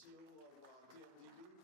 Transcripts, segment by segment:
CEO of TMTD.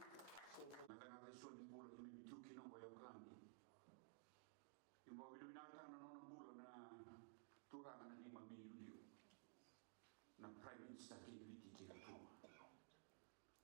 na Prime Minister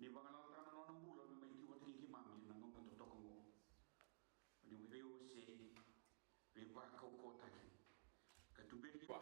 ni bangalal kana no bulo me mai kiwa tingi mami na ngom to tokongo ni mreo se we ba ko ko ta ka tu be wa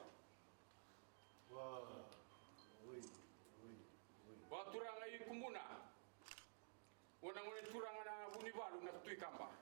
wa turanga i kumuna wana ngone turanga na buni balu na tu ikamba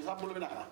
Sabulu binaka.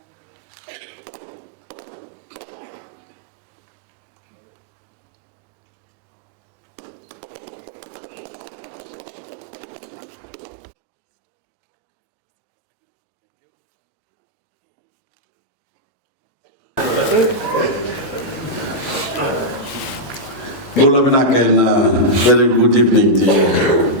Very good evening to you.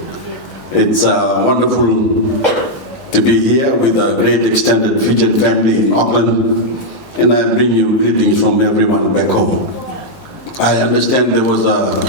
It's wonderful to be here with a great extended Fijian family in Auckland, and I bring you greetings from everyone back home. I understand there was a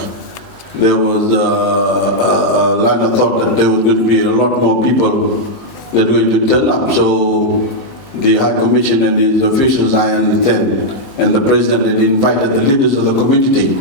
line of thought that there was going to be a lot more people that were going to turn up, so the High Commission and his officials, I understand, and the President had invited the leaders of the community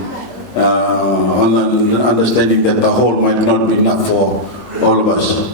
on an understanding that the hall might not be enough for all of us.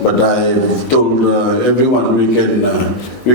But I've told everyone we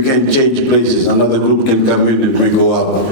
can change places. Another group can come in and we go up.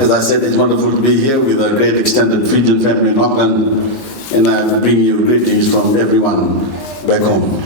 As I said, it's wonderful to be here with a great extended Fijian family in Auckland, and I bring you greetings from everyone back home.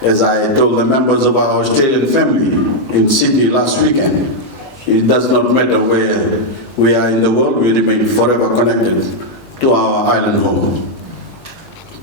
As I told the members of our Australian family in Sydney last weekend, it does not matter where we are in the world, we remain forever connected to our island home.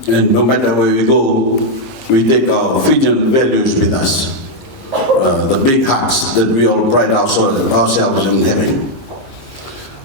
And no matter where we go, we take our Fijian values with us. The big hearts that we all pride ourselves in having.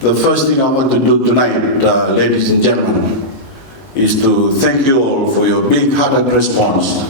The first thing I want to do tonight, ladies and gentlemen, is to thank you all for your big-hearted response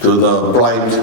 to the plight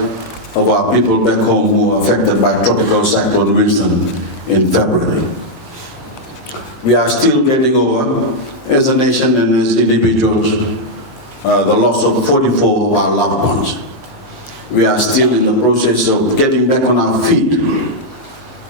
of our people back home who were affected by Tropical Cyclone Winston in February. We are still getting over, as a nation and as individuals, the loss of 44 of our loved ones. We are still in the process of getting back on our feet,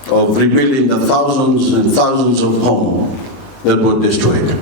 of rebuilding the thousands and thousands of homes that were destroyed.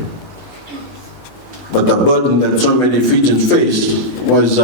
But the burden that so many Fijians faced was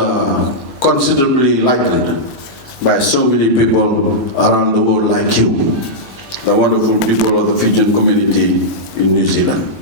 considerably lightened by so many people around the world like you, the wonderful people of the Fijian community in New Zealand.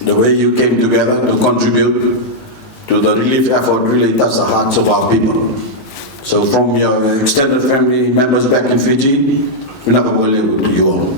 The way you came together to contribute to the relief effort really touched the hearts of our people. So from your extended family members back in Fiji, we never will to you all.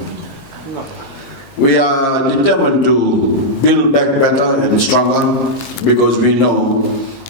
We are determined to build back better and stronger because we know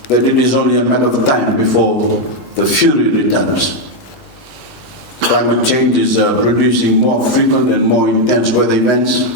that it is only a matter of time before the fury returns. Climate change is producing more frequent and more intense weather events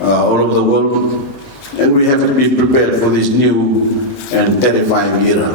all over the world, and we have to be prepared for this new and terrifying era,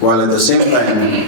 while at the same time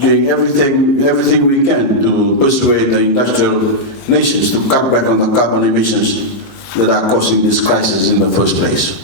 doing everything we can to persuade the industrial nations to cut back on the carbon emissions that are causing this crisis in the first place.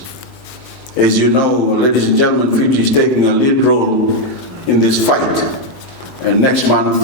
As you know, ladies and gentlemen, Fiji is taking a lead role in this fight, and next month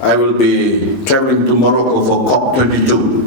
I will be traveling to Morocco for COP22,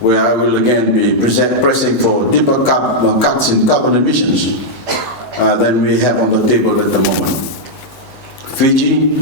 where I will again be pressing for deeper cuts in carbon emissions than we have on the table at the moment. Fiji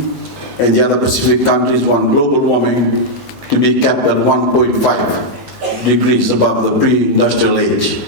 and the other Pacific countries want global warming to be kept at 1.5 degrees above the pre-industrial age,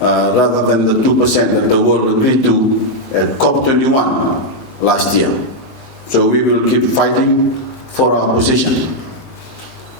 rather than the 2% that the world agreed to at COP21 last year. So we will keep fighting for our position,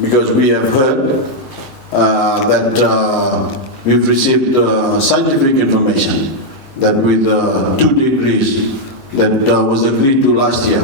because we have heard that we've received scientific information that with 2 degrees that was agreed to last year.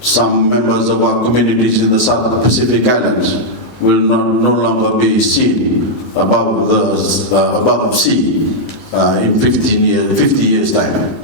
Some members of our communities in the South Pacific Islands will no longer be seen above sea in 50 years' time.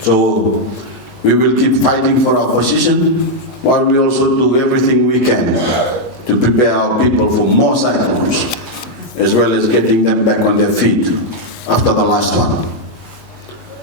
So we will keep fighting for our position, while we also do everything we can to prepare our people for more cyclones, as well as getting them back on their feet after the last one.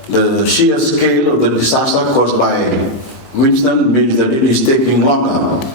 The sheer scale of the disaster caused by Winston means that it is taking longer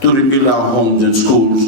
to rebuild our homes and schools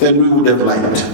than we would have liked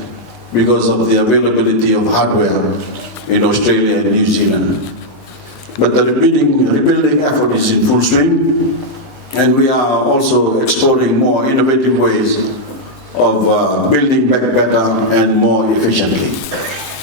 because of the availability of hardware in Australia and New Zealand. But the rebuilding effort is in full swing, and we are also exploring more innovative ways of building back better and more efficiently,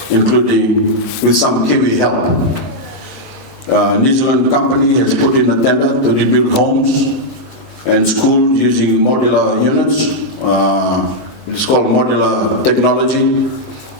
including with some Kiwi help. New Zealand company has put in a tender to rebuild homes and schools using modular units. It's called modular technology.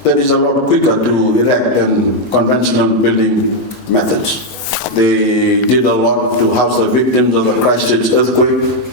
That is a lot quicker to erect than conventional building methods. They did a lot to house the victims of the Christchurch earthquake,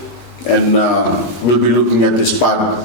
and we'll be looking at this as part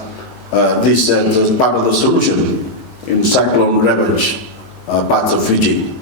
of the solution in cyclone-ravaged parts of Fiji.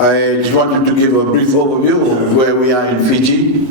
I just wanted to give a brief overview of where we are in Fiji,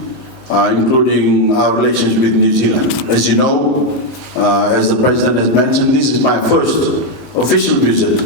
including our relations with New Zealand. As you know, as the President has mentioned, this is my first official visit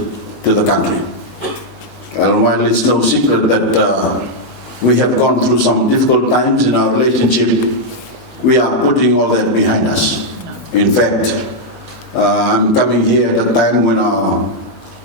to the country. And while it's no secret that we have gone through some difficult times in our relationship, we are putting all that behind us. In fact, I'm coming here at a time when our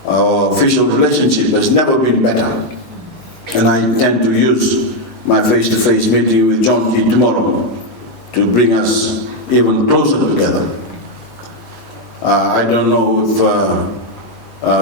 official relationship has never been better. And I intend to use my face-to-face meeting with John Key tomorrow to bring us even closer together. I don't know if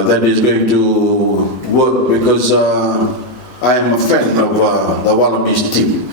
that is going to work, because I am a fan of the Wallabies team.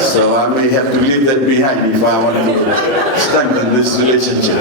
So I may have to leave that behind if I want to strengthen this relationship.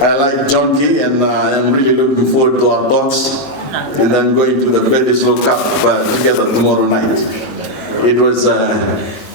I like John Key, and I'm really looking forward to our talks, and then going to the Bledisloe Cup together tomorrow night. It was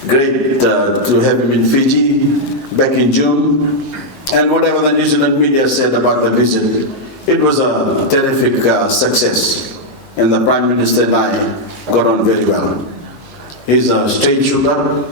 great to have him in Fiji back in June, and whatever the New Zealand media said about the visit, it was a terrific success, and the Prime Minister and I got on very well. He's a straight shooter,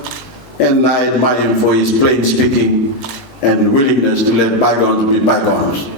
and I admire him for his plain speaking and willingness to let bygones be bygones,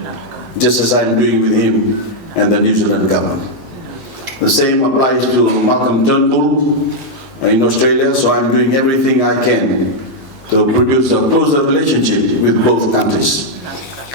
just as I'm doing with him and the New Zealand government. The same applies to Malcolm Turnbull in Australia, so I'm doing everything I can to produce a closer relationship with both countries,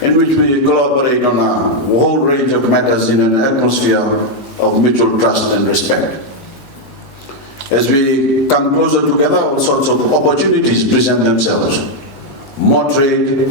in which we collaborate on a whole range of matters in an atmosphere of mutual trust and respect. As we come closer together, all sorts of opportunities present themselves. More trade,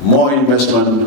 more investment,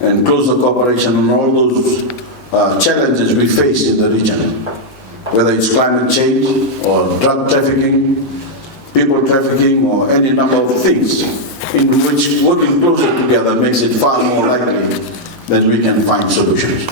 and closer cooperation on all those challenges we face in the region, whether it's climate change or drug trafficking, people trafficking, or any number of things in which working closer together makes it far more likely that we can find solutions.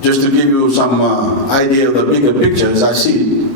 Just to give you some idea of the bigger picture as I see it,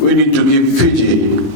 we need to give Fiji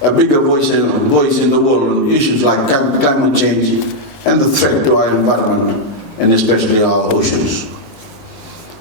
a bigger voice in the world on issues like climate change and the threat to our environment, and especially our oceans.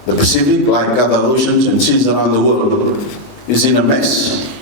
The Pacific, like other oceans and seas around the world, is in a mess.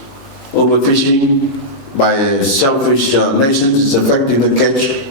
Overfishing by selfish nations is affecting the catch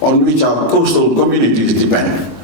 on which our coastal communities depend.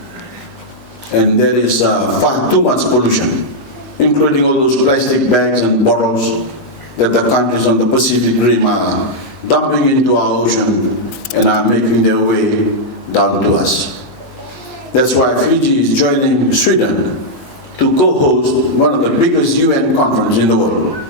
And there is far too much pollution, including all those plastic bags and bottles that the countries on the Pacific Rim are dumping into our ocean and are making their way down to us. That's why Fiji is joining Sweden to co-host one of the biggest UN conferences in the world,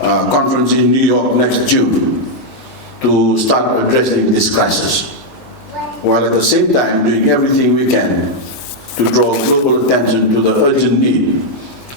a conference in New York next June, to start addressing this crisis, while at the same time doing everything we can to draw global attention to the urgent need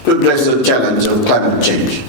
to address the challenge of climate change.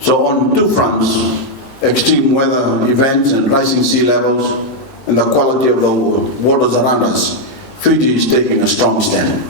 So on two fronts, extreme weather events and rising sea levels and the quality of the waters around us, Fiji is taking a strong stand.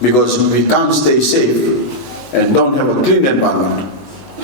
Because if we can't stay safe and don't have a clean environment,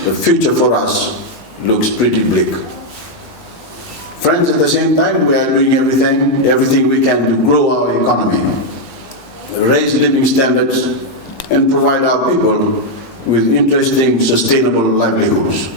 the future for us looks pretty bleak. Friends, at the same time, we are doing everything we can to grow our economy, raise living standards, and provide our people with interesting, sustainable livelihoods.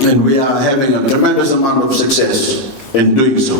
And we are having a tremendous amount of success in doing so.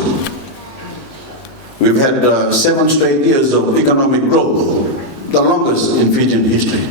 We've had 7 straight years of economic growth, the longest in Fijian history.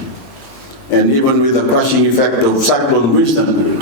And even with the crushing effect of Cyclone Winston,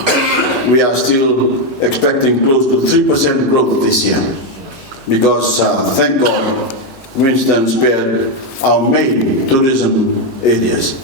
we are still expecting close to 3% growth this year. Because, thank God, Winston spared our main tourism areas.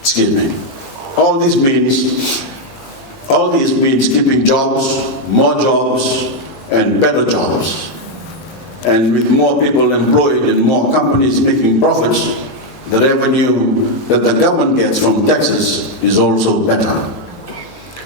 Excuse me. All this means keeping jobs, more jobs, and better jobs. And with more people employed and more companies making profits, the revenue that the government gets from taxes is also better.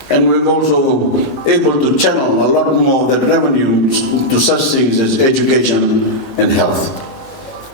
And we're also able to channel a lot more of that revenue to such things as education and health,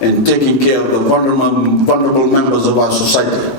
and taking care of the vulnerable members of our society,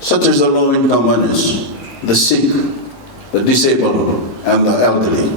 such as the low-income earners, the sick, the disabled, and the elderly.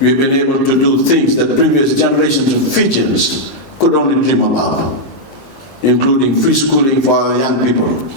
We've been able to do things that previous generations of Fijians could only dream about, including free schooling for our young people,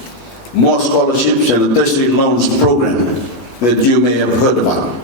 more scholarships and a tertiary loans program that you may have heard about.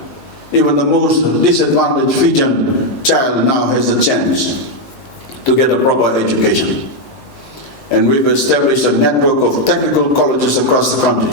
Even the most disadvantaged Fijian child now has a chance to get a proper education. And we've established a network of technical colleges across the country,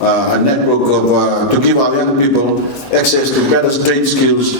a network to give our young people access to better trade skills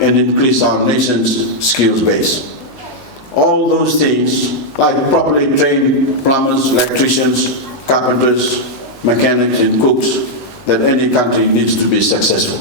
and increase our nation's skills base. All those things, like properly trained plumbers, electricians, carpenters, mechanics, and cooks, that any country needs to be successful.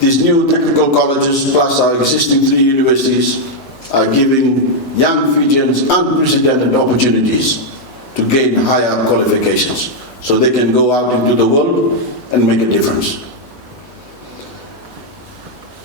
These new technical colleges, plus our existing 3 universities, are giving young Fijians unprecedented opportunities to gain higher qualifications, so they can go out into the world and make a difference.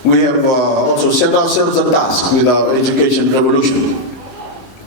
We have also set ourselves a task with our education revolution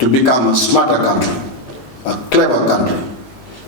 to become a smarter country, a clever country,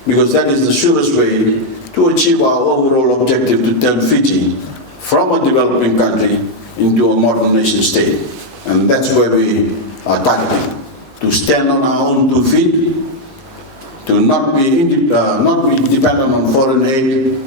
because that is the surest way to achieve our overall objective to turn Fiji from a developing country into a modern nation state. And that's where we are targeting, to stand on our own 2 feet, to not be dependent on foreign aid,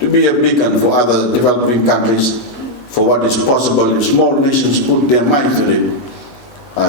to be a beacon for other developing countries for what is possible if small nations put their minds in it,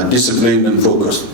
disciplined and focused.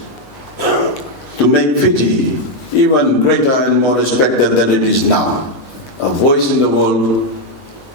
To make Fiji even greater and more respected than it is now, a voice in the world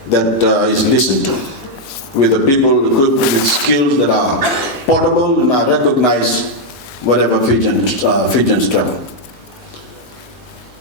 that is listened to, with the people equipped with skills that are portable and are recognized wherever Fijians travel.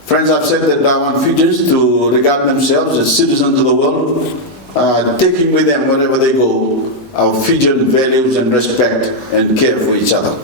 Friends, I've said that I want Fijians to regard themselves as citizens of the world, taking with them wherever they go our Fijian values and respect and care for each other,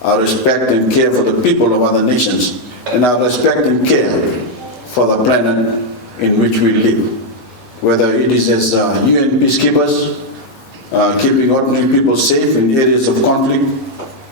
our respect and care for the people of other nations, and our respect and care for the planet in which we live. Whether it is as UN peacekeepers, keeping ordinary people safe in areas of conflict,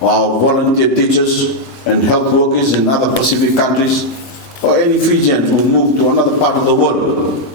or our volunteer teachers and health workers in other Pacific countries, or any Fijians who move to another part of the world,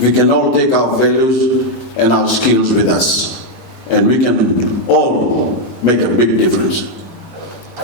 we can all take our values and our skills with us, and we can all make a big difference.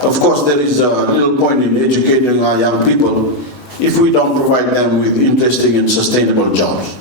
Of course, there is a little point in educating our young people if we don't provide them with interesting and sustainable jobs.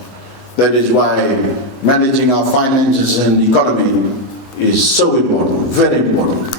That is why managing our finances and economy is so important, very important,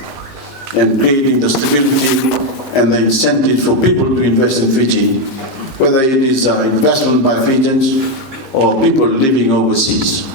and creating the stability and the incentives for people to invest in Fiji, whether it is investment by Fijians or people living overseas.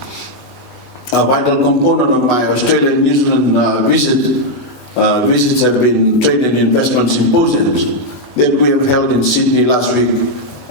A vital component of my Australia and New Zealand visits have been trade and investment symposiums that we have held in Sydney last week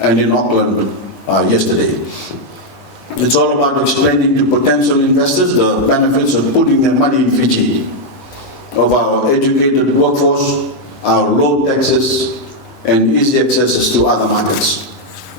and in Auckland yesterday. It's all about explaining to potential investors the benefits of putting their money in Fiji, of our educated workforce, our low taxes, and easy accesses to other markets,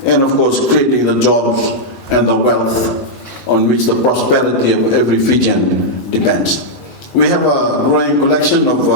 and of course creating the jobs and the wealth on which the prosperity of every Fijian depends. We have a growing collection of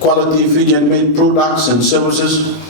quality Fijian-made products and services,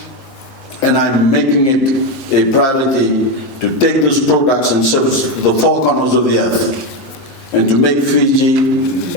and I'm making it a priority to take those products and services to the four corners of the earth and to make Fiji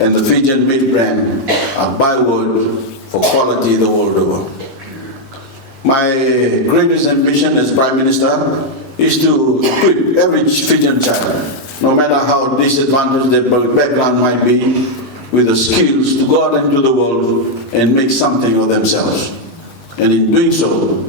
and the Fijian-made brand a byword for quality the world over. My greatest ambition as Prime Minister is to equip every Fijian child, no matter how disadvantaged their background might be, with the skills to go out into the world and make something of themselves. And in doing so,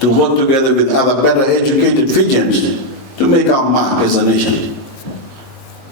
to work together with other better educated Fijians to make our mark as a nation.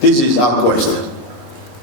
This is our quest.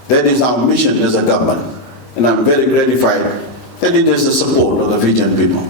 That is our mission as a government. And I'm very gratified that it has the support of the Fijian people.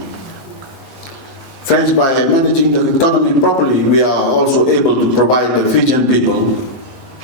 Friends, by managing the economy properly, we are also able to provide the Fijian people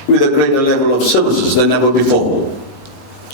with a greater level of services than ever before.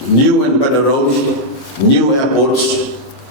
New and better roads, new airports,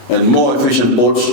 and more efficient ports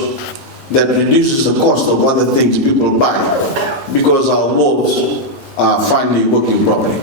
that reduces the cost of other things people buy because our wharves are finally working properly.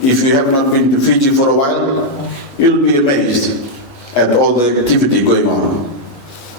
If you have not been to Fiji for a while, you'll be amazed at all the activity going on.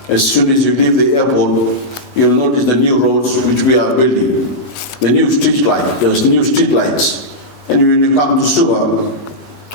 As soon as you leave the airport, you'll notice the new roads which we are building, the new street light, there's new street lights. And when you come to Suva,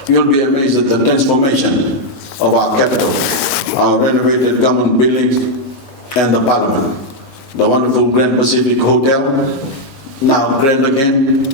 you'll be amazed at the transformation of our capital, our renovated government buildings and the parliament. The wonderful Grand Pacific Hotel, now grand again,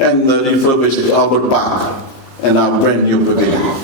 and the refurbished Albert Park and our brand new pavilion.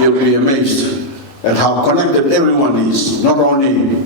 You'll be amazed at how connected everyone is, not only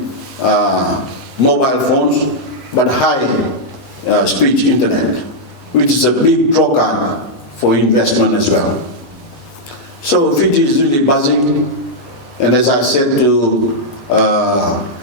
mobile phones, but high-speed internet, which is a big drawcard for investment as well. So Fiji is really buzzing, and as I said to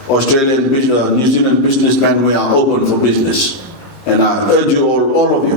Australian, New Zealand businessmen, we are open for business. And I urge you all of you,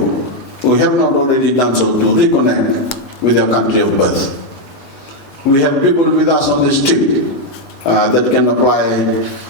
who have not already done so, to reconnect with your country of birth. We have people with us on this trip that can apply,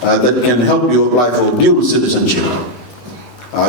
that can help you apply for dual citizenship.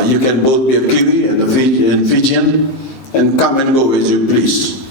You can both be a Kiwi and a Fijian and come and go as you please.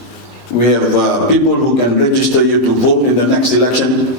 We have people who can register you to vote in the next election,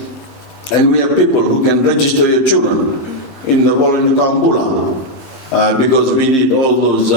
and we have people who can register your children in the Voreqe Bainimarama because we need all those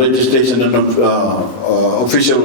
registration and official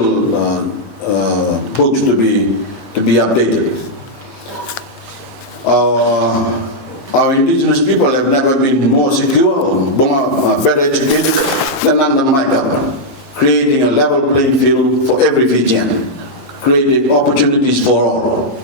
books to be updated. Our indigenous people have never been more secure, more better educated than under my government, creating a level playing field for every Fijian, creating opportunities for all.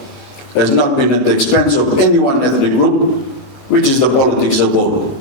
It has not been at the expense of any one ethnic group, which is the politics of vote.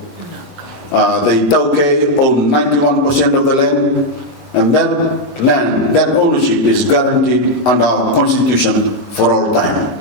The Tauke own 91% of the land, and that land, that ownership is guaranteed under our constitution for all time.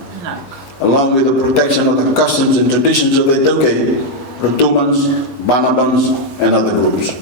Along with the protection of the customs and traditions of the Tauke, Rotumans, Banabans, and other groups.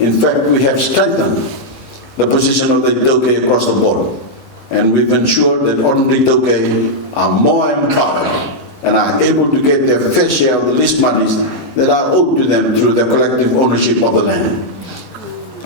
In fact, we have strengthened the position of the Tauke across the board, and we've ensured that ordinary Tauke are more empowered and are able to get their fair share of the lease monies that are owed to them through their collective ownership of the land.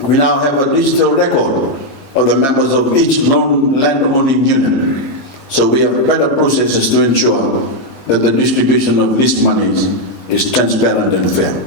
We now have a digital record of the members of each land-owning unit. So we have better processes to ensure that the distribution of lease monies is transparent and fair.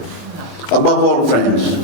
Above all, friends,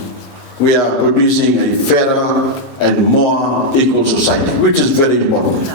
we are producing a fairer and more equal society, which is very important.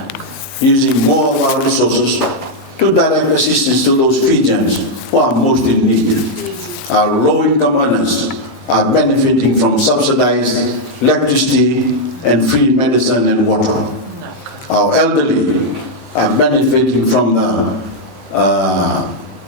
Using more of our resources to direct assistance to those Fijians who are most in need. Our low-income earners are benefiting from subsidized electricity and free medicine and water. Our elderly are benefiting from the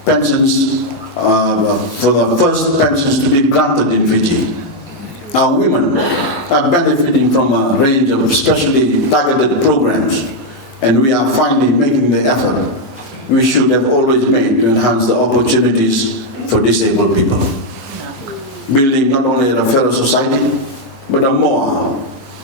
pensions, for the first pensions to be granted in Fiji. Our women are benefiting from a range of specially targeted programs, and we are finally making the effort we should have always made to enhance the opportunities for disabled people. Building not only a fairer society, but a more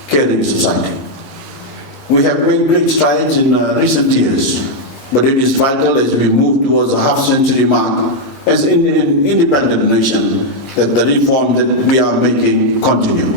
caring society. We have made great strides in recent years, but it is vital as we move towards a half-century mark as an independent nation that the reform that we are making continue.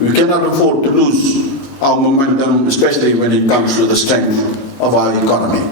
We cannot afford to lose our momentum, especially when it comes to the strength of our economy,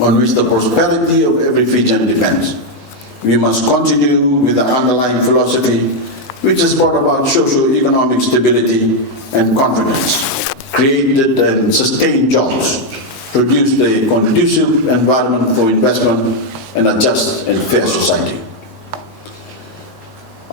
on which the prosperity of every Fijian depends. We must continue with the underlying philosophy which has brought about socio-economic stability and confidence, created and sustained jobs, produced a conducive environment for investment and a just and fair society.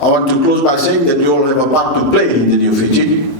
I want to close by saying that you all have a part to play in the new Fiji,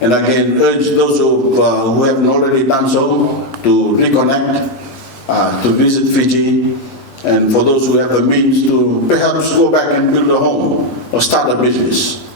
and again urge those who haven't already done so to reconnect, to visit Fiji, and for those who have the means to perhaps go back and build a home or start a business.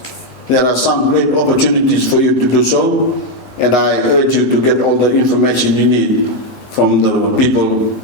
There are some great opportunities for you to do so, and I urge you to get all the information you need from the people,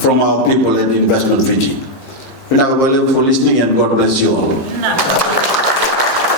from our people at Investment Fiji. We now for listening, and God bless you all.